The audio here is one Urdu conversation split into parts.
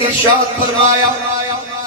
ارشاد فرمایا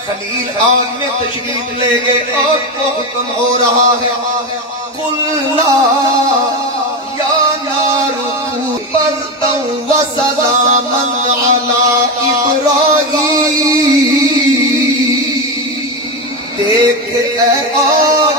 خلیل آگ میں تشریف لے گئے، آگ کو حکم ہو رہا ہے قُلْنَا یا نار کونی بردا وسلاما علی ابراہیم، دیکھ اے آگ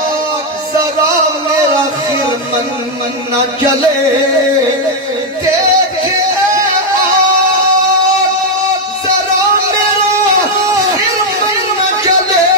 ذرا میرا خرمن نہ جلے، دیکھ اے آگ ذرا میرا خرمن نہ جلے،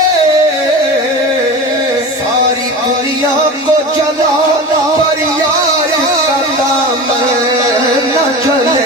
ساری دنیا کو جلانا پر یار کا دامن نہ چلے۔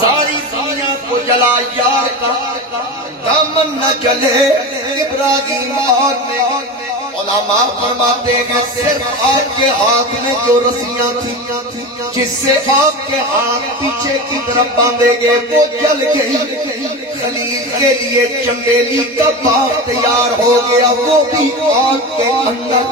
ساری دنیا کو جلا یار کا دامن نہ چلے۔ ابراہیم آگ میں، علماء فرماتے ہیں صرف آپ کے ہاتھ میں جو رسیاں تھیں جس سے آپ کے ہاتھ پیچھے کی طرف باندھے گئے وہ جل گئی، خلیل کے لیے چنبیلی کا باغ تیار ہو گیا، وہ بھی آگ کے اندر۔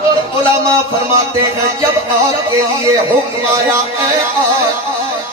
اور علماء فرماتے ہیں جب آگ کے لیے حکم آیا اے آگ،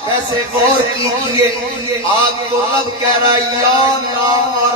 ویسے غور کیجئے آگ کو رب کہہ رہا یا نار۔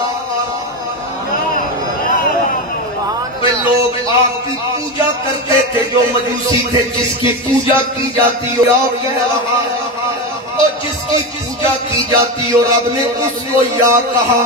لوگ آگ کی پوجا کرتے تھے جو مجوسی تھے، جس کی پوجا کی جاتی ہو آگ کہہ رہا، اور جس کی پوجا کی جاتی ہو رب نے اس کو یا کہا،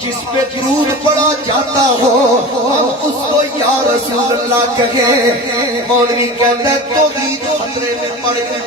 جس پہ درود پڑا جاتا ہو ہم اس کو یا رسول اللہ کہیں۔ مولوی کہتا ہے توحید خطرے میں پڑ گئے۔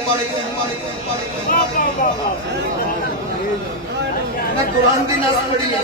میں قرآن بھی نہ پڑھی ہے،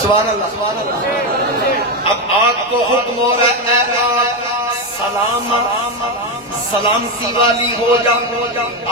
سبحان اللہ۔ اب آگ کو حکم ہو رہا ہے اے آگ سلامتی والی ہو جا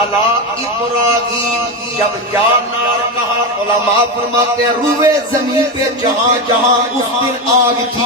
علی ابراہیم۔ جب یا نار کہا علماء فرماتے ہیں روئے زمین پہ جہاں جہاں اس دن آگ تھی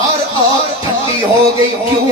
ہر آگ ٹھنڈی ہو گئی۔ کیوں؟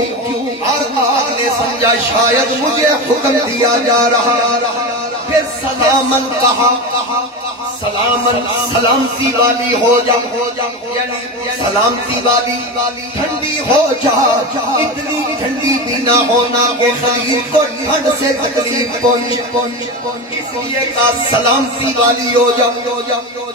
ہر آگ نے سمجھا شاید مجھے حکم دیا جا رہا۔ پھر سلامن کہا، سلامن سلامتی والی ہو جا، یعنی سلامتی والی ٹھنڈی ہو جا، اتنی ٹھنڈی بھی نہ ہونا کہ خلیل کو ٹھنڈ سے تکلیف پہنچ، اس لیے کہا سلامتی والی ہو جا۔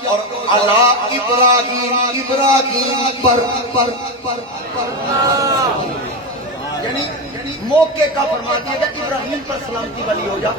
اور علی ابراہیم پر یعنی موقع کا فرما دیا گیا ابراہیم پر سلامتی والی ہو جا۔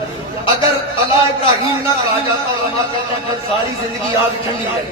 اگر علی ابراہیم نہ کہا جاتا علماء کہتے ہیں پھر ساری زندگی آگ ٹھنڈی ہے۔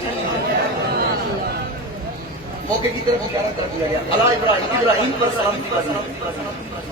موقع کی طرف اشارہ کر دیا گیا علی ابراہیم پر سلامتی والی۔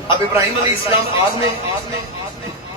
اب ابراہیم علیہ السلام آگ میں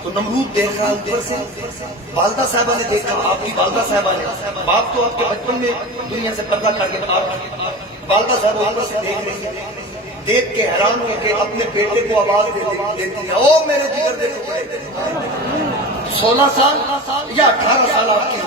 تو نمرود دیکھ رہا اوپر سے، والدہ صاحبہ نے دیکھا، آپ کی والدہ صاحبہ نے، باپ تو آپ کے بچپن میں دنیا سے پردہ کر کے والدہ صاحبہ اوپر سے دیکھ رہی ہے، دیکھ کے حیران ہو کے اپنے بیٹے کو آواز دیتی ہے او میرے جگر دے ٹکڑے۔ 16 سال یا 18 سال آپ کی،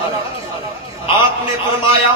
آپ نے فرمایا،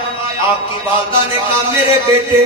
آپ کی والدہ نے کہا میرے بیٹے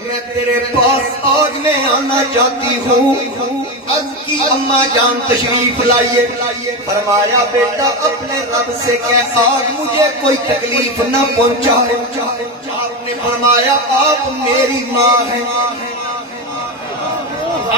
میں تیرے پاس آگ میں آنا چاہتی ہوں۔ عرض کی اماں جان تشریف لائیے۔ فرمایا بیٹا اپنے رب سے کہہ آگ مجھے کوئی تکلیف نہ پہنچائے۔ آپ نے فرمایا آپ میری ماں ہیں،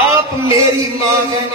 آپ میری ماں ہیں،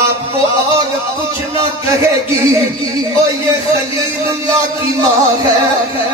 آپ کو آگ کچھ نہ کہے گی، اور یہ خلیل اللہ کی ماں ہے۔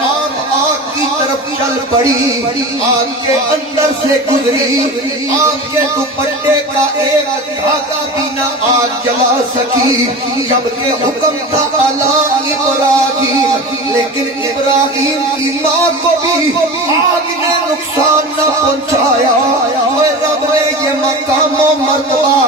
آپ آگ کی طرف چل پڑی، آگ کے اندر سے گزری، آپ کے دوپٹے کا ایک دھاگا بھی نہ آگ جلا سکی، جبکہ حکم تھا علی ابراہیم، لیکن ابراہیم کی ماں کو بھی آگ نے نقصان نہ پہنچایا۔ اور رب نے یہ مقام و مرتبہ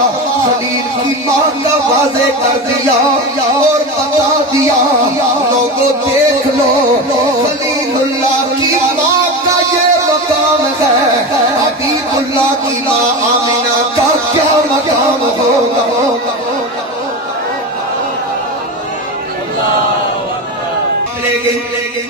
خلیل کی ماں کا واضح کر دیا اور بتا دیا لوگوں دیکھ لو خلیل اللہ کی ماں کا یہ مقام ہے، حبیب اللہ کی ماں آمینہ کا کیا مقام ہوگا۔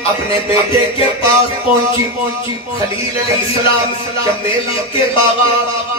اپنے بیٹے کے پاس پہنچی، خلیل علیہ السلام چمیلی کے باغات،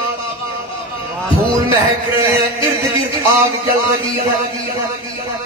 پھول مہک رہے ہیں، ارد گرد آگ جل رہی ہے۔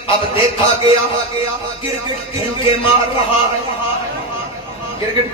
اب دیکھا گیا گرگٹ پھونکے مار رہا ہے، گرگٹ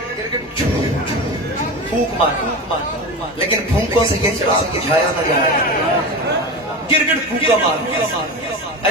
پھونک مار، لیکن پھونکوں سے یہ چراغ بجھایا نہ جائے۔ گرگٹ پھوکا مار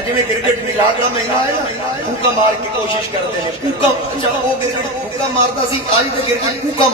جی گرگٹ میلاد کا مہینہ ہے نا پھوکا مار کی کوشش کرتے ہیں پھوکا اچھا وہ گرگٹ پھوکا مارتا سی آج تو گرگٹ پھوکا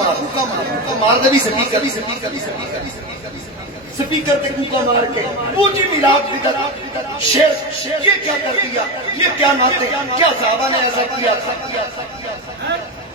مارتا بھی سپیکر پہ پھوکا مار کے پوچھی میلاد بدعت شیر یہ کیا کر دیا یہ کیا ناتے کیا صحابہ نے ایسا کیا تھا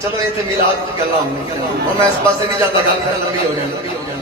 چلو یہ تھے میلاد کی گلا اور میں اس پاس سے نہیں جاتا گل لمبی ہو جائے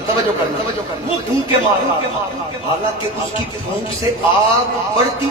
توجہ کرنا وہ پھونکے مارنا حالانکہ اس کی پھونک سے آگ بڑھتی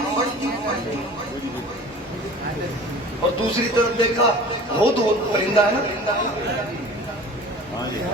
اور دوسری طرف دیکھا ہود پرندہ ہے نا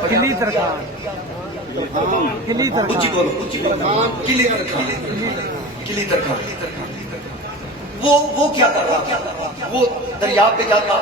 کلی ترکھان کلی ترکھان وہ کیا کر رہا وہ دریا پہ جاتا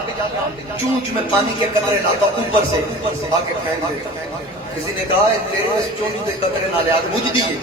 چونچ میں پانی کے قطرے لاتا اوپر سے آ کے پھینک دیتا کسی نے کہا تیرے اس چونچ کے قطرے نہ لے آ کے بجھ دیے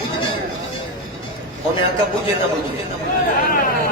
انہیں آ کہا بجھے نہ بجھے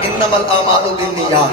انما الاعمال بالنیات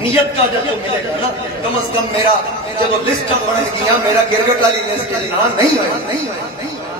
نیت کا جب تو ملے گا نا کم از کم میرا جب لسٹ بڑھن گیا میرا گرگٹ والی لسٹ نہیں ہوئی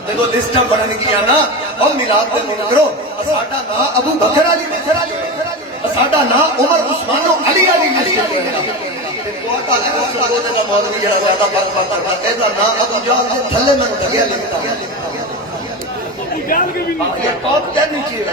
جب لسٹ بڑھن گیا نا اور میلاد دے منکرو ساڈا نا ابو بکر علی ساڈا نا عمر عثمان و علی علی لسٹ تے کوٹا ہے وہ دا مولوی جڑا زیادہ بات کردا اے دا نا ابو جہل دے تھلے میں لگیا لکھتا یہ بہت کہنی چاہیے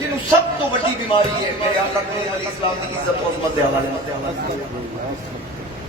جنہوں سب تو بڑی بیماری ہے میرے آقا کریم علیہ السلام کی عزت و عظمت دے حوالے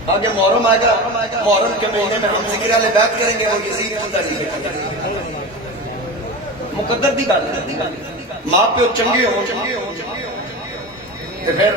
آگے محرم آئے گا محرم کے مہینے میں ہم ذکر والے بیعت کریں گے وہ یزید کی تاریخ مقدر دی گل ماں پیو چنگے ہو پھر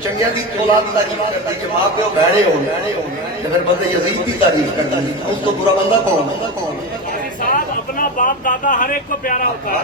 چنگیا دی اولاد تعریف کرتی کہ ماں پیو بھڑے ہو پھر بندے یزید کی تعریف کرتا اس تو برا بندہ کون اپنا باپ دادا ہر ایک کو پیارا ہوتا ہے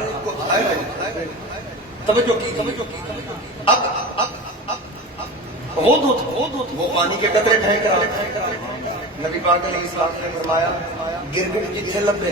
توجہ کی اب وہ پانی کے قطرے پھینک رہا نبی پاک علیہ السلام نے فرمایا گرگٹ جتھے لبے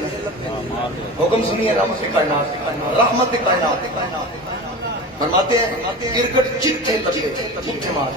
حکم سنیے رحمت کائنات فرماتے ہیں گرگٹ جتھے لبے اتھے مار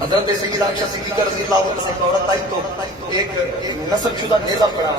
حضرت سیدہ عائشہ صدیقہ رضی اللہ عنہا سے عورت آئی تو ایک نصب شدہ نیزہ پڑا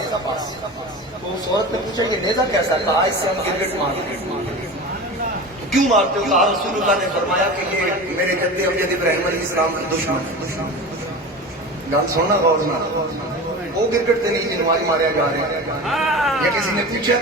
تو اس عورت نے پوچھا یہ نیزہ کیسا ہے؟ کہا اس سے ہم گرگٹ مارتے کیوں مارتے ہو؟ کہا رسول اللہ نے فرمایا کہ یہ میرے جد امجد ابراہیم علیہ السلام کا دشمن ہے گل سننا غور نہ وہ گرگٹ سے نہیں جنواری ماریا جا رہے ہیں یا کسی نے پوچھا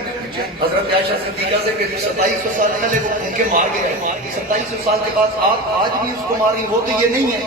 حضرت عائشہ صدیقہ سے کہ 2700 سال پہلے وہ پھونکے مار گئے 2700 سال کے بعد آپ آج بھی اس کو ماری وہ تو یہ نہیں ہے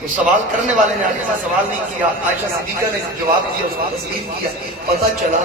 تو سوال کرنے والے نے آگے سے سوال نہیں کیا عائشہ صدیقہ نے جواب دیا اس کو تسلیم کیا پتہ چلا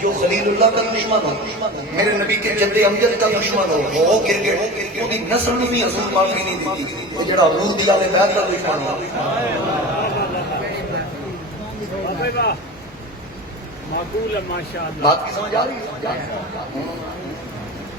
جو خلیل اللہ کا دشمن ہو میرے نبی کے جد امجد کا دشمن ہو وہ گرگٹ کیونکہ نسل بھی حضور معافی نہیں دیتی وہ جڑا حضور دی علیہ بیعت کا دشمن ہو معقول ہے ماشاءاللہ بات کی سمجھ آ رہی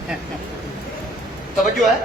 ہے توجہ ہے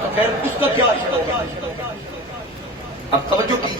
تو پھر اس کا کیا اثر ہوگا اب توجہ کی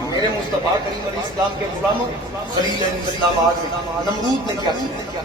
میرے مصطفیٰ کریم علیہ السلام کے غلاموں خلیل علیہ السلام آج نمرود نے کیا کیا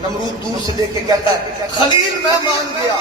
نمرود دور سے دیکھ کے کہتا ہے خلیل میں مان گیا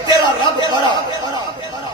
تیرا رب بڑا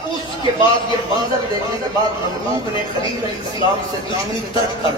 اس کے بعد یہ منظر دیکھنے کے بعد نمرود نے خلیل علیہ السلام سے دشمنی ترک کر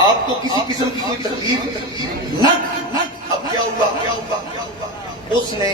آپ کو کسی قسم کی کوئی تکلیف نہ اب کیا ہوا اس نے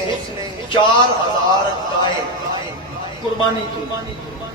4000 گائے قربانی کی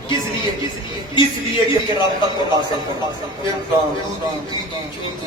کس لیے اس لیے کہ رب تک کو حاصل کرو ایک گاؤں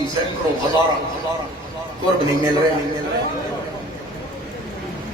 سینکڑوں ہزاروں قرب نہیں مل رہے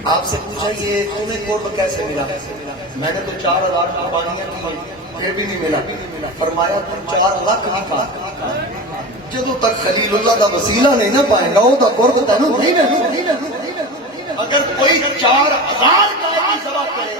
آپ سے پوچھا یہ تمہیں قرب کیسے ملا میں نے تو 4000 قربانیاں کی پھر بھی نہیں ملا فرمایا تم 4 لاکھ بھی پا جدو تک خلیل اللہ دا وسیلہ نہیں نہ پائے گا وہ دا قرب تینوں نہیں ملے اگر کوئی 4000 کی ذبح کرے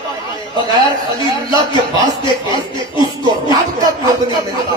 بغیر خلیل اللہ کے واسطے کے اس کو رب کا قرب نہیں ملتا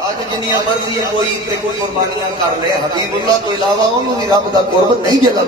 آج جنیا مرضی ہے کوئی قربانیاں کر لے حبیب اللہ تو علاوہ انہوں بھی رب کا قرب نہیں جلا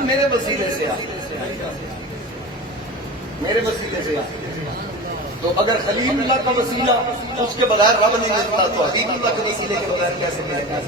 میرے وسیلے سے تو اگر خلیل اللہ کا وسیلہ اس کے بغیر رب نہیں ملتا تو حبیب اللہ کے وسیلے کے بغیر کیسے ملے گا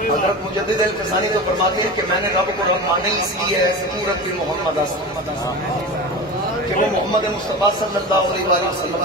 حضرت مجدد الفسانی تو فرماتے ہیں کہ میں نے رب کو رب مانا اس لیے ہے سورت بن محمد کہ وہ محمد مصطفیٰ صلی اللہ علیہ وسلم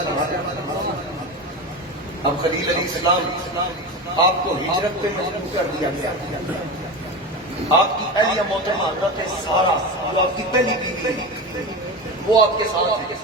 اب خلیل علیہ السلام آپ کو ہجرت پہ مجبور کر دیا گیا. آپ کی اہلیہ محترمہ حضرت سارہ جو آپ کی پہلی بیوی ہے وہ آپ کے ساتھ ہے,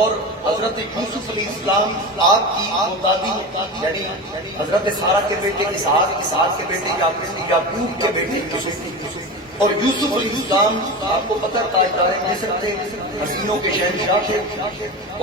اور حضرت یوسف علیہ السلام آپ کی دادی یعنی حضرت سارہ کے بیٹے اسحاق کے بیٹے یعقوب کے بیٹے یوسف, اور یوسف علیہ السلام آپ کو پتہ تاجدار مصر تھے, حسینوں کے شہنشاہ تھے.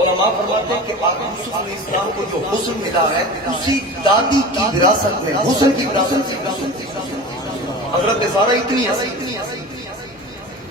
علماء فرماتے ہیں کہ آپ یوسف علیہ السلام کو جو حسن ملا ہے اسی دادی کی وراثت میں حسن کی وراثت سے حضرت سارہ اتنی ہنسی.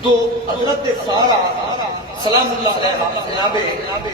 تو حضرت سارہ سلام اللہ علیہ جناب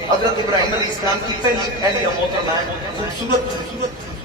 حضرت ابراہیم علیہ السلام کی پہلی اہلیہ محترمہ ہے, خوبصورت.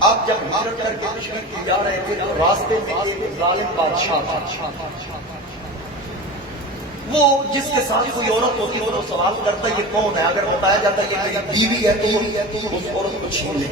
آپ جب ہجرت کر کے تشریف لے جا رہے تھے تو راستے میں ایک ظالم بادشاہ تھا, وہ جس کے ساتھ کوئی عورت ہوتی ہے وہ سوال کرتا یہ کون ہے, اگر بتایا جاتا یہ میری بیوی ہے تو اس عورت کو چھین لے,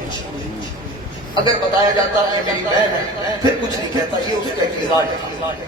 اگر بتایا جاتا ہے میری بہن ہے پھر کچھ نہیں کہتا, یہ اس کا ایک مزاج ہے.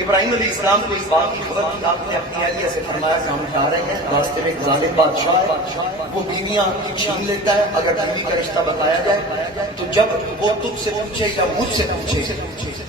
ابراہیم علیہ السلام کو اس بات کی خبر تھی, آپ نے اپنی اہلیہ سے فرمایا کہ ہم جا رہے ہیں, راستے میں ایک ظالم بادشاہ ہے وہ بیویاں چھین لیتا ہے, اگر بیوی کا رشتہ بتایا جائے تو جب وہ تجھ سے پوچھے یا مجھ سے پوچھے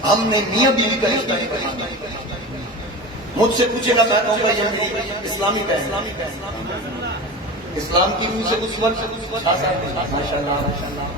ہم نے میاں بیوی کا رشتہ نہیں بتایا, مجھ سے پوچھے گا میں کہوں گا یہ میری اسلامی بہن, اسلام کی روح سے اس وقت ماشاءاللہ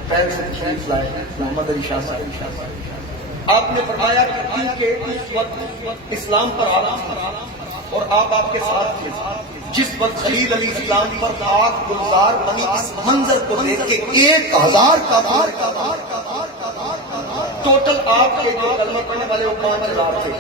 پیر سے تشریف لائے محمد علی شاہ صاحب. آپ نے فرمایا کہ کیونکہ اس وقت اسلام پر آپ اور آپ کے ساتھ تھے, جس وقت خلیل علیہ السلام پر آگ گلزار بنی اس منظر کو دیکھ کے 1000 کا ٹوٹل آپ کے جو کلمہ پڑھنے والے وہ 5000 تھے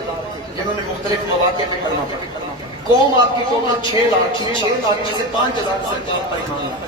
جنہوں نے مختلف مواقع میں کلمہ پڑھا. قوم آپ کی ٹوٹل 6 لاکھ تھی, 6 لاکھ میں سے 5000 سے آپ پر ایمان لایا.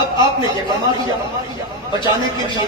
اب آپ نے یہ فرما دیا بچانے کے لیے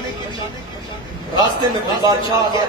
راستے میں کوئی بادشاہ آ گیا,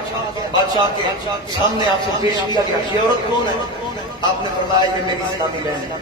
بادشاہ کے سامنے آپ کو پیش کیا گیا یہ عورت کون ہے, آپ نے فرمایا یہ میری اسلامی بہن ہے.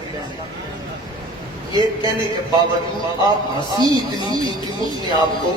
یہ کہنے کے باوجود آپ ہنسی اتنی تھی کہ اس نے آپ کو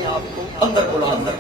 اندر بلایا.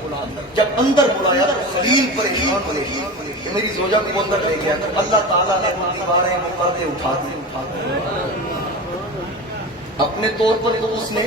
جب اندر بلایا تو خلیل پریشان ہوئے کہ میری زوجہ کو اندر لے گیا, تو اللہ تعالیٰ نے دیواریں پردے اٹھا دی. اپنے طور پر تو اس نے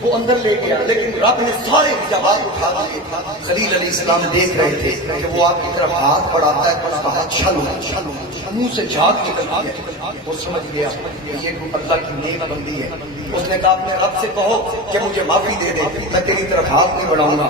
وہ اندر لے گیا, لیکن رب نے سارے حجابات اٹھا دیے. خلیل علیہ السلام دیکھ رہے تھے کہ وہ آپ کی طرف ہاتھ بڑھاتا ہے تو اس کا ہاتھ چھل منہ سے جھاگ نکلتی ہے. وہ سمجھ گیا کہ یہ اللہ کی نیک بندی ہے. اس نے کہا اپنے رب سے کہو کہ مجھے معافی دے دے, میں تیری طرف ہاتھ نہیں بڑھاؤں گا.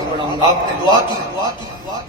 آپ نے دعا کی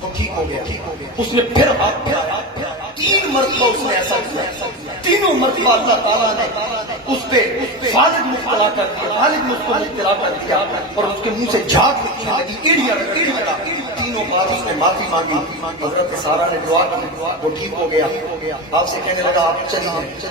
تو ٹھیک ہو گیا. اس نے پھر ہاتھ بڑھایا, 3 مرتبہ اس نے ایسا کیا, تینوں مرتبہ اللہ تعالیٰ نے اس پہ خالد مبتلا کر دیا, خالد مبتلا کر دیا اور اس کے منہ سے جھاگ لگی, ایڑیا. تینوں بار اس نے معافی مانگی. حضرت سارہ نے دعا کی, وہ ٹھیک ہو گیا. آپ سے کہنے لگا آپ چلیے.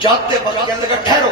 جاتے وقت کہنے لگا ٹھہرو,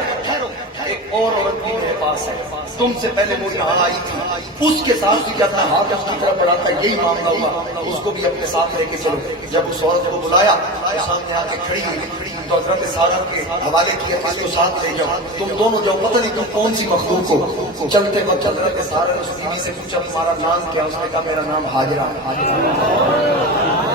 ایک اور عورت بھی میرے پاس ہے, تم سے پہلے وہ یہاں آئی تھی, اس کے ساتھ بھی اپنا ہاتھ اس کی طرف بڑھاتا یہی معاملہ ہوا, اس کو بھی اپنے ساتھ لے کے چلو. جب اس عورت کو بلایا سامنے آ کے کھڑی ہوئی تو حضرت سارہ کے حوالے کیا کہ اس کو ساتھ لے جاؤ, تم دونوں جاؤ, پتہ نہیں تم کون سی مخلوق ہو. چلتے وقت حضرت سارہ نے اس بیوی سے پوچھا تمہارا نام کیا, اس نے کہا میرا نام حاجرہ,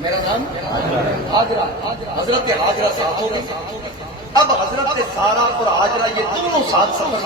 میرا نام حاجرہ. حضرت حاجرہ سے ہو گئی. اب حضرت سارہ اور حاجرہ یہ دونوں ساتھ سفر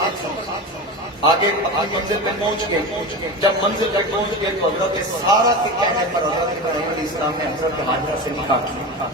آگے اپنی منزل پہ پہنچ گئے. جب منزل پہ پہنچ گئے تو حضرت سارہ کے کہنے پر حضرت ابراہیم علیہ السلام نے حضرت حاجرہ سے نکاح کیا.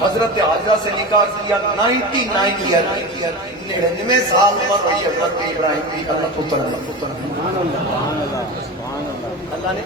حضرت حاجرہ سے نکاح کیا 99 ایئر 99 سال عمر رہی حضرت ابراہیم کی. اللہ نے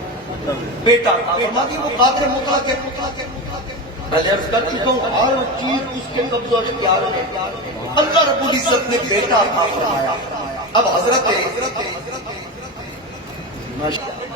بیٹا فرماتی وہ قادر مطلق ہے. پہلے عرض کر چکا ہوں ہر چیز اس کے قبضہ اختیار میں. اللہ رب العزت نے بیٹا عطا فرمایا. اب حضرت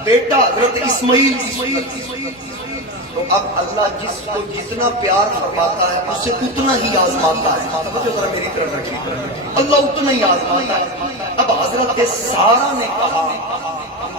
بیٹا حضرت اسماعیل, تو اب اللہ جس کو جتنا پیار فرماتا ہے اسے اتنا ہی آزماتا ہے. ذرا میری طرف رکھیے, اللہ اتنا ہی آزماتا ہے. اب حضرت سارہ نے کہا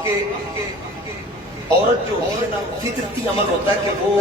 کہ عورت جو ہوتی ہے نا فطرتی عمل ہوتا ہے کہ وہ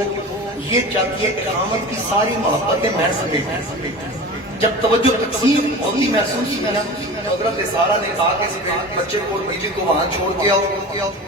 یہ چاہتی ہے کہ خامد کی ساری محبتیں میں سمیٹے. جب توجہ تقسیم ہوتی محسوس ہوئی نا, حضرت سارہ نے کہا کہ اس بچے کو بیوی کو وہاں چھوڑ کے آؤ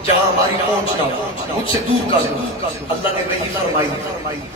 جہاں ہماری پہنچ نہ ہو, مجھ سے دور کر دو. اللہ نے وہی فرمائی,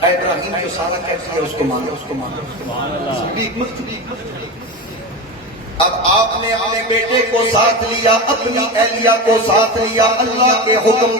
اے ابراہیم جو سارہ کہتی ہے اس کو مانو, اس کو مانو. اب آپ نے اپنے بیٹے کو ساتھ لیا، اپنی اہلیہ کو ساتھ لیا، اللہ کے حکم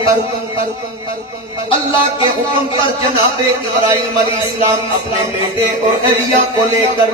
پر جناب ابراہیم علیہ السلام اپنے بیٹے اور اہلیہ کو لے کر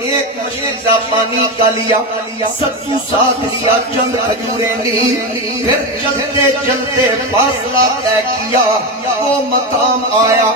ایک مشکزہ پانی کا لیا، ستو ساتھ لیا، چند کھجوریں لی، پھر چلتے چلتے فاصلہ طے کیا، وہ مقام آیا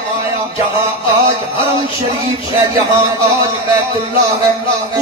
جہاں آج حرم شریف ہے، جہاں آج بیت اللہ ہے،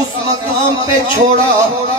اس مقام پہ چھوڑا،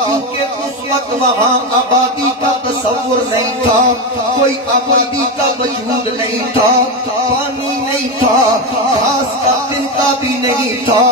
کیونکہ اس وقت وہاں آبادی کا تصور نہیں تھا، کوئی آبادی کا وجود نہیں تھا، پانی نہیں تھا، گھاس کا تنکا بھی نہیں تھا،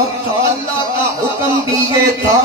اللہ کا حکم بھی یہ تھا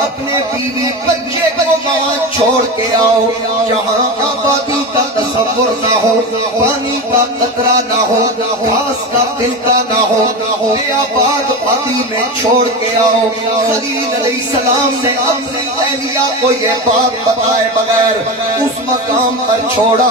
اپنے بیوی بچے کو وہاں چھوڑ کے آؤ جہاں آبادی کا تصور نہ ہو، پانی کا قطرہ نہ ہو، گھاس کا تنکا نہ ہو، بے آباد وادی میں چھوڑ کے آؤ۔ خلیل علیہ السلام نے اپنی اہلیہ کو یہ بات بتائے بغیر اس مقام پر چھوڑا،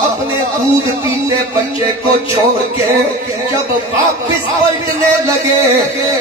اپنے دودھ پیتے بچے کو چھوڑ کے جب واپس پلٹنے لگے،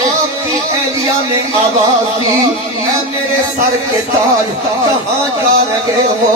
آپ کی اہلیہ نے آواز دی، اے میرے سر کے تاج کہاں جا رہے ہو؟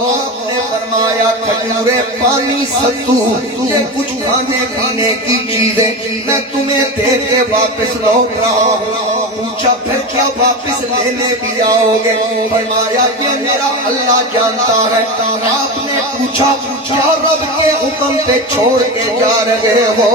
آپ نے فرمایا کھجورے، پانی، ستو، یہ کچھ کھانے پینے کی چیزیں میں تمہیں دے کے واپس لوٹ رہا ہوں۔ پوچھا پھر کیا واپس لینے بھی آؤ گے؟ فرمایا یہ میرا اللہ جانتا ہے۔ آپ نے پوچھا کیا رب کے حکم پہ چھوڑ کے جا رہے ہو؟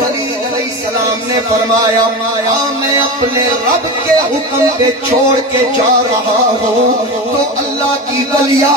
خلیل علیہ السلام نے فرمایا ہاں میں اپنے رب کے حکم پہ چھوڑ کے جا رہا ہوں۔ تو اللہ کی ولیہ،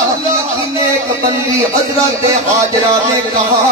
اللہ کی نیک بندی حضرت ہاجرہ نے کہا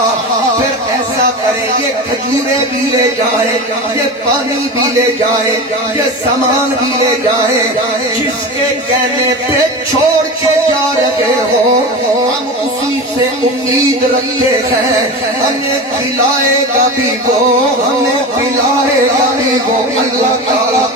پھر ایسا کریں، یہ کھجوریں بھی لے جائیں، یہ پانی بھی لے جائیں، یہ سامان بھی لے جائیں، جس کے کہنے پہ چھوڑ کے جا رہے ہو ہم اسی سے امید رکھتے ہیں، ہمیں کھلائے گا بھی وہ، ہمیں پلائے گا بھی وہ اللہ تعالیٰ۔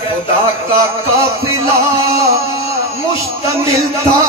خدا کا قافلہ مشتمل تھا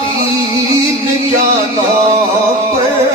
تین جانوں پر،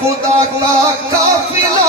خدا کا قافلہ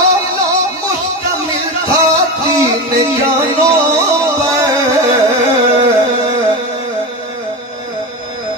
مشتمل تھا تین جانوں پر،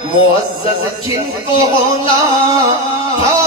معزز جن کو ہونا تھا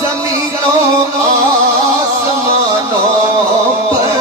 زمینوں آسمانوں پر۔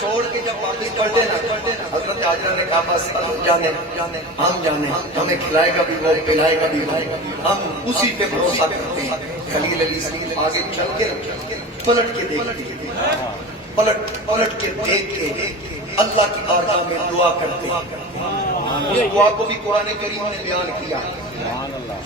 چھوڑ کے جب واپس پلٹے نا، حضرت ہاجرہ نے کہا بس ہم جانے، ہمیں کھلائے گا بھی وہ، پلائے گا بھی وہ، ہم اسی پہ بھروسہ کرتے ہیں۔ خلیل علیہ السلام آگے چل کے پلٹ کے دیکھتے، پلٹ کے دیکھ کے اللہ کی بارگاہ میں دعا کرتے ہیں۔ اس دعا کو بھی قرآن کریم نے بیان کیا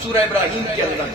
سورہ ابراہیم کے اندر۔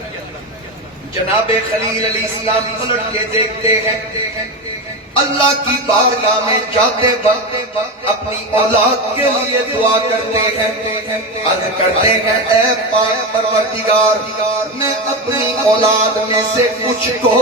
جناب خلیل علیہ السلام پلٹ کے دیکھتے ہیں، اللہ کی بارگاہ میں جاتے وقت اپنی اولاد کے لیے دعا کرتے ہیں، عرض کرتے ہیں اے پاک پروردگار میں اپنی اولاد میں سے کچھ کو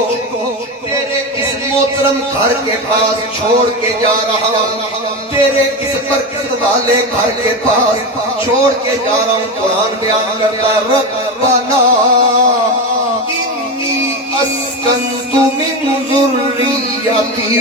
تیرے اس محترم گھر کے پاس چھوڑ کے جا رہا ہوں، تیرے اس برکت والے گھر کے پاس چھوڑ کے جا رہا ہوں۔ قرآن بیان کرتا ہے ربنا اسکنت من ذریتی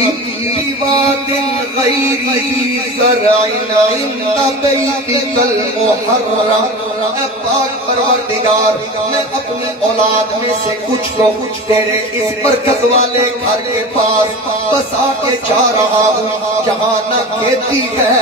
بواد غیر ذی زرع عند بیتک المحرم، اے پاک پروردگار میں اپنی اولاد میں سے کچھ کو تیرے اس برکت والے گھر کے پاس بسا کے جا رہا ہوں جہاں نہ کھیتی ہے،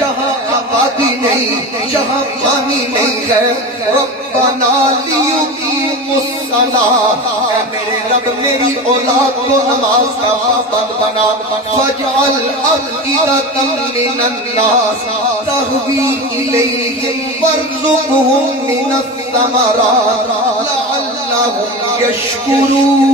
جہاں آبادی نہیں، جہاں پانی نہیں ہے۔ ربنا لیقیموا الصلاۃ، اے میرے رب میری اولاد کو نماز کا پابند بنا، فاجعل افئدۃ من الناس تہوی الیہم وارزقہم من الثمرات لعلہم یشکرون۔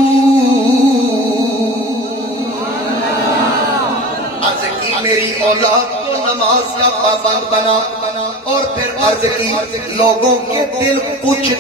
عرض کی میری اولاد کو نماز کا پابند بنا، اور پھر عرض کی لوگوں کے دل کچھ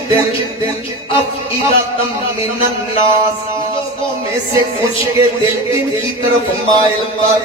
افئدۃ من الناس، لوگوں میں سے کچھ کے دل ان کی طرف مائل کر۔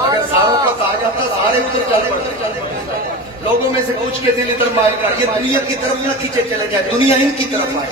اگر ساروں کا کہا جاتا سارے ادھر چل پڑتے، لوگوں میں سے کچھ کے دل ادھر مائل کر، یہ دنیا کی طرف نہ کھینچے چلے جائے، دنیا ان کی طرف آئے۔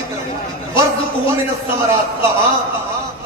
وَارْزُقْهُم مِّنَ الثَّمَرَاتِ، وہاں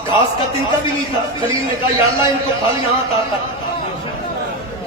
گھاس کا تنکا بھی نہیں تھا، خلیل نے کہا یا اللہ ان کو پھل یہاں عطا کر،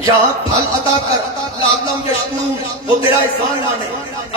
یہاں پھل عطا کر، لعلہم یشکرون، وہ تیرا احسان مانے۔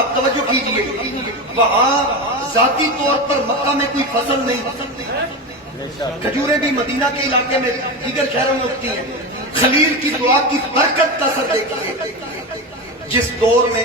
اب توجہ کیجئے، وہاں ذاتی طور پر مکہ میں کوئی فصل نہیں، کھجوریں بھی مدینہ کے علاقے میں دیگر شہروں میں اگتی ہیں۔ خلیل کی دعا کی برکت کا اثر دیکھیے، جس دور میں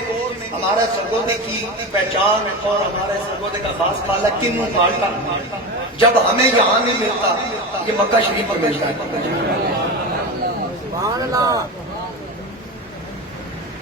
ہمارا سرگودے کی پہچان اور ہمارے سرگودے کا خاص پالا کنو مالٹا، جب ہمیں یہاں نہیں ملتا یہ مکہ شریف پر ملتا ہے۔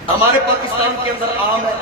ہمارے پاکستان کے اندر عام ہے،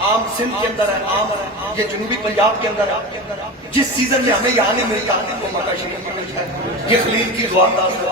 عام سندھ کے اندر ہے، عام ہے، یہ جنوبی پنجاب کے اندر ہے، جس سیزن میں ہمیں یہاں نہیں ملتا وہ مکہ شریف میں ملتا ہے، یہ خلیل کی دعا کا اثر۔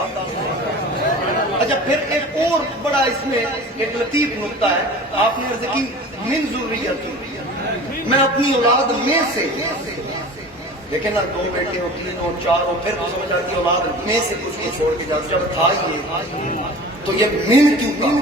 اچھا پھر ایک اور بڑا اس میں ایک لطیف نکتہ ہے، آپ نے عرض کی من ذریتی، میں اپنی اولاد میں سے، لیکن نا دو بیٹے ہو، تین ہو، چار ہو، پھر تو سمجھ آتی اولاد میں سے کچھ کو چھوڑ کے جاتی، جب تھا یہ تو یہ من کیوں کہا؟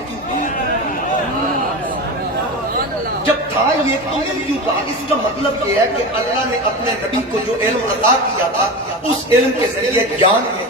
جب تھا یہ تو من کیوں کہا؟ اس کا مطلب یہ ہے کہ اللہ نے اپنے نبی کو جو علم عطا کیا تھا اس علم کے ذریعے جان میں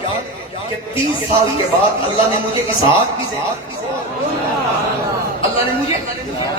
کہ 30 سال کے بعد اللہ نے مجھے اسحاق بھی دینا، اللہ نے مجھے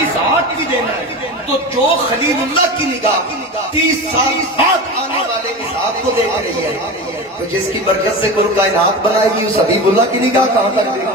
اسحاق بھی دینا ہے، تو جو خلیل اللہ کی نگاہ 30 سال بعد آنے والے اسحاق کو دیکھ رہی ہے، تو جس کی برکت سے کل کائنات بنائے گی اس حبیب اللہ کی نگاہ کہاں تک دے گی؟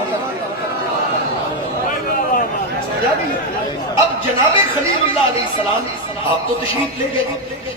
اب جناب خلیل اللہ علیہ السلام آپ تو تشریف لے گئے،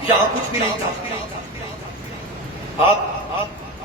یہاں کچھ بھی نہیں تھا، آپ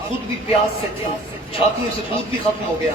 خود بھی پیاس سے تھے، چھاتیوں سے دودھ بھی ختم ہو گیا،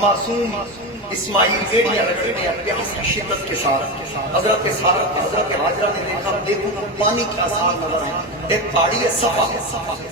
معصوم اسماعیل بیڑیاں رکھتے ہیں پیاس کی شدت کے ساتھ، حضرت حاجرہ نے دیکھا، دیکھو پانی کے آثار نظر آئے، ایک پہاڑی ہے صفا،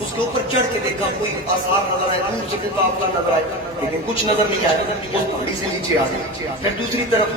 اس کے اوپر چڑھ کے دیکھا کوئی آثار نظر آئے، دور سے کوئی قافلہ نظر آئے، لیکن کچھ نظر نہیں آیا، اس پہاڑی سے نیچے آ گئی، پھر دوسری طرف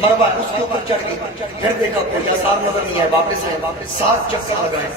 مروہ اس کے اوپر چڑھ گئی، پھر دیکھا کوئی آثار نظر نہیں آئے، واپس آئے، 7 چکر لگائے،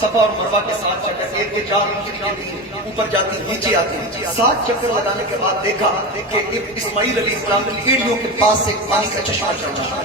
صفا اور مروہ کے 7 چکر، ایک کے 4 دوسری کے 3، اوپر جاتی نیچے آتی، 7 چکر لگانے کے بعد دیکھا کہ اسماعیل علیہ السلام نے ایڑیوں کے پاس سے پانی کا چشمہ چڑھا،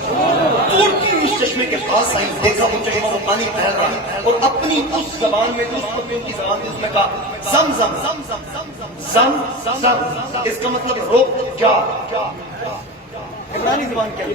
توڑتی اس چشمے کے پاس آئی، دیکھا وہ چشمہ وہ پانی بہہ رہا ہے، اور اپنی اس زبان میں اس پتیوں کی زبان میں اس نے کہا زم زم زم زم، اس کا مطلب روک جا، عبرانی زبان کیا ہے؟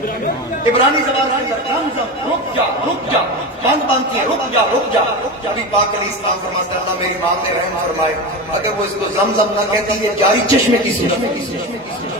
عبرانی زبان کے اندر زم زم رک جا، بند باندھتی ہے، رک جا، نبی پاک علیہ السلام فرماتے ہیں اللہ میری ماں نے رحم فرمائے، اگر وہ اس کو زم زم نہ کہتی یہ جاری چشمے کی صورت میں،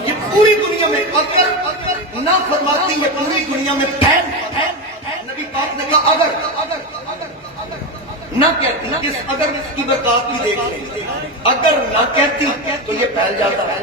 یہ پوری دنیا میں اگر نہ فرماتی یہ پوری دنیا میں پھیل، نبی پاک نے کہا اگر نہ کہتی، اس اگر کی برکات بھی دیکھ لیں، اگر نہ کہتی تو یہ پھیل جاتا ہے،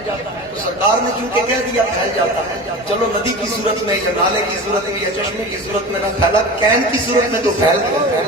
تو سرکار نے کیونکہ کہہ دیا پھیل جاتا ہے، چلو ندی کی صورت میں یا نالے کی صورت میں یا چشمے کی صورت میں نہ پھیلا، کین کی صورت میں تو پھیل گیا،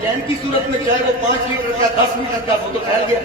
کین کی صورت میں چاہے وہ 5 لیٹر کا 10 لیٹر کا وہ تو پھیل گیا۔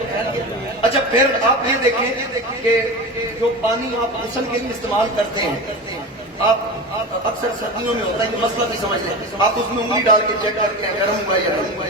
اچھا پھر آپ یہ دیکھیں کہ جو پانی آپ غسل کے لیے استعمال کرتے ہیں، آپ اکثر سردیوں میں ہوتا ہے یہ مسئلہ بھی سمجھ لیں، آپ اس میں انگلی ڈال کے چیک کرتے ہیں گرم ہوا یا نہیں ہوا،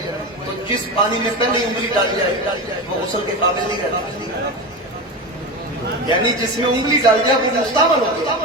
تو جس پانی میں پہلے انگلی ڈالی جائے وہ غسل کے قابل نہیں رہتا، یعنی جس میں انگلی ڈال جائے وہ مستعمل ہو گیا،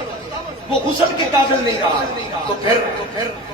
وہ غسل کے قابل نہیں رہا، تو پھر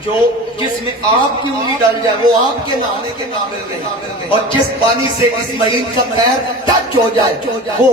جو جس میں آپ کی انگلی ڈال جائے وہ آپ کے نہانے کے قابل نہیں، اور جس پانی سے اسماعیل کا پیر ٹچ ہو جائے وہ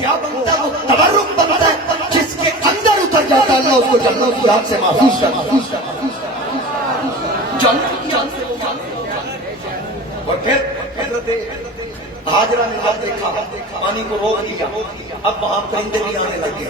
کیا بنتا ہے؟ وہ تبرک بنتا ہے، جس کے اندر اتر جاتا ہے اللہ اس کو جنت کی آگ سے محفوظ کرتا ہے، جنت کی آگ سے وہ محفوظ کرتا ہے۔ اور پھر حضرت حاجرہ نے جب دیکھا پانی کو روک دیا، اب وہاں پرندے بھی آنے لگے،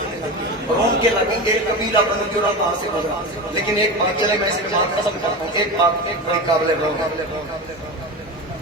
روم کے لگے، ایک قبیلہ بنو جرا وہاں سے گزرا، لیکن ایک بات چلے میں اس کے بات ختم کرتا ہوں، ایک بات بڑی قابل غور،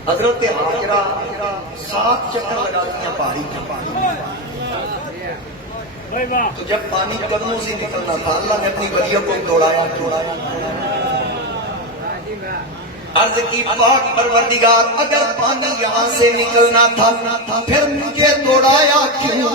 حضرت حاجرہ 7 چکر لگاتی ہیں پہاڑی کے، تو جب پانی قدموں سے نکلنا تھا اللہ نے اپنی ولیوں کو دوڑایا، عرض کی پاک پروردگار اگر پانی یہاں سے نکلنا تھا پھر مجھے دوڑایا کیوں؟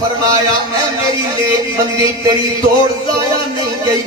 فرمایا اے میری نیک بندی تیری دوڑ ضائع نہیں گئی،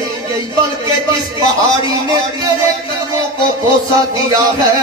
بلکہ جس پہاڑی نے تیرے قدموں کو بوسہ دیا ہے،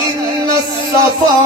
ان الصفا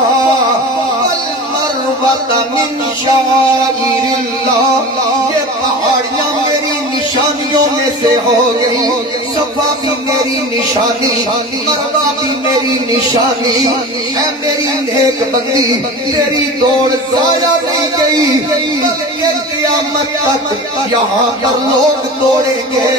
والمروہ من شعائر اللہ، یہ پہاڑیاں میری نشانیوں میں سے ہو گئی، صفا بھی میری نشانی، مروہ بھی میری نشانی، اے میری نیک بندی تیری دوڑ ضائع نہیں گئی، بلکہ قیامت تک یہاں پر لوگ دوڑیں گے،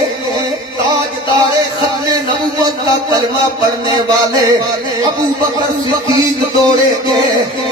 تاجدار ختم نبوت کا کلمہ پڑھنے والے ابو بکر صدیق دوڑیں گے،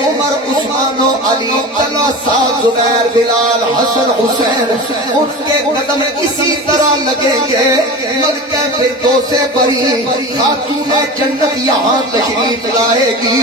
عمر عثمان و علی طلحہ سعد زبیر بلال حسن حسین ان کے قدم اسی طرح لگیں گے، ملکہ فردوس بری خاتون جنت یہاں تشریف لائے گی،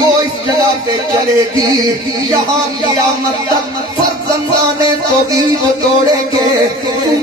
وہ اس جگہ پہ چلے گی، یہاں قیامت تک فرزندان توحید دوڑیں گے،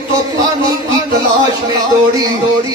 تو پانی کی تلاش میں دوڑی،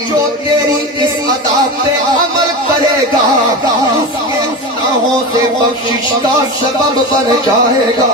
جو تیری اس ادا پہ عمل کرے گا اس کے گناہوں سے بخشش کا سبب بن جائے گا۔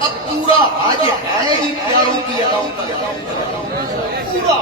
اب پورا حج ہے ہی پیاروں کی اداؤں کا، پورا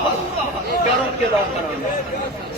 پیاروں کی اداؤں کا،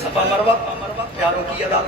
صفا مروہ پیاروں کی ادا،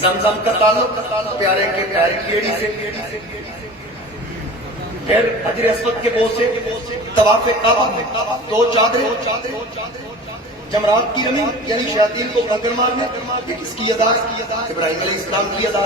زمزم کا تعلق پیارے کے پیر کی ایڑی سے، پھر حجر اسود کے بوسے، طواف کعبہ، دو چادریں، جمرات کی رمی یعنی شیاطین کو کنکر مارنے، یہ کس کی ادا؟ ابراہیم علیہ السلام کی ادا۔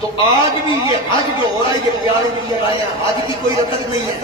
تو آج بھی یہ حج جو ہو رہا ہے یہ پیاروں کی ادائیں ہیں، حج کی کوئی رکعت نہیں ہے،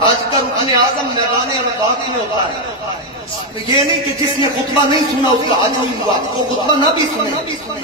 حج کا رکن اعظم میدان عرفات میں ہوتا ہے، یہ نہیں کہ جس نے خطبہ نہیں سنا اس کا حج نہیں ہوا، وہ خطبہ نہ بھی سنے،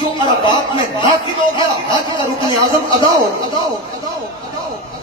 جو عرفات میں داخل ہو گیا حج کا رکن اعظم ادا ہو،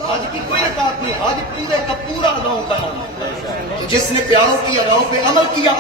حج کی کوئی رکعت نہیں، حج پورے کا پورا اداؤں کا نام ہے، جس نے پیاروں کی اداؤں پہ عمل کیا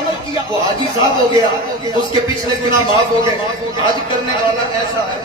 وہ حاجی صاحب ہو گیا، اس کے پچھلے گناہ معاف ہو گئے۔ حج کرنے والا ایسا ہے،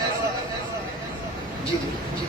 جی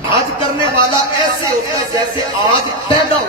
حج کرنے والا ایسے ہوتا ہے جیسے آج پیدا ہو،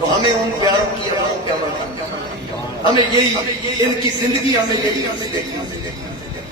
تو ہمیں ان پیاروں کی اداؤں پہ عمل کرنا ہے، ہمیں یہی ان کی زندگی ہمیں یہی دیکھنا،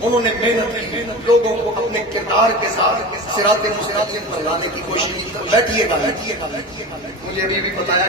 انہوں نے محنت کی، لوگوں کو اپنے کردار کے ساتھ صراط مستقیم پر لانے کی کوشش کی۔ بیٹھیے گا، مجھے ابھی بھی بتایا